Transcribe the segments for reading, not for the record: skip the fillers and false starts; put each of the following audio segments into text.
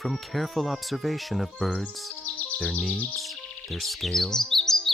From careful observation of birds, their needs, their scale,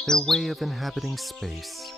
their way of inhabiting space,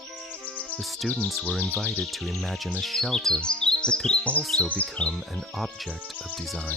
the students were invited to imagine a shelter that could also become an object of design.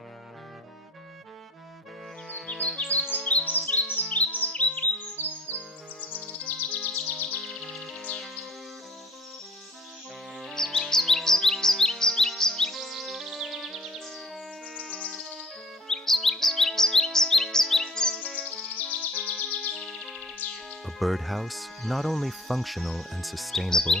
A birdhouse not only functional and sustainable,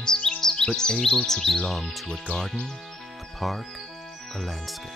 but able to belong to a garden, a park, a landscape.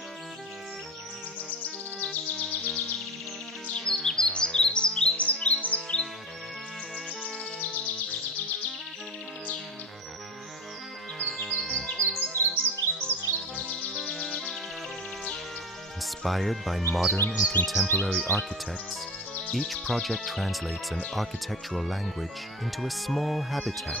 Inspired by modern and contemporary architects, each project translates an architectural language into a small habitat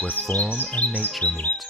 where form and nature meet.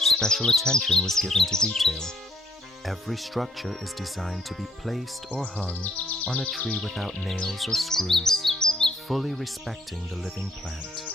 Special attention was given to detail. Every structure is designed to be placed or hung on a tree without nails or screws, fully respecting the living plant.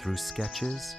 Through sketches,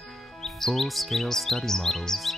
full-scale study models,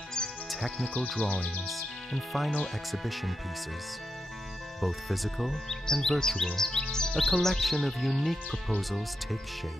technical drawings, and final exhibition pieces, both physical and virtual, a collection of unique proposals takes shape.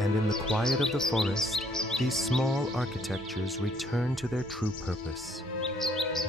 And in the quiet of the forest, these small architectures return to their true purpose,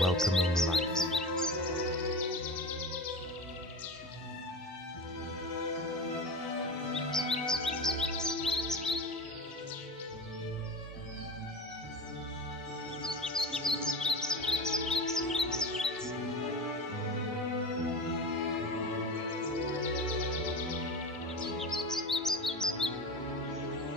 welcoming life.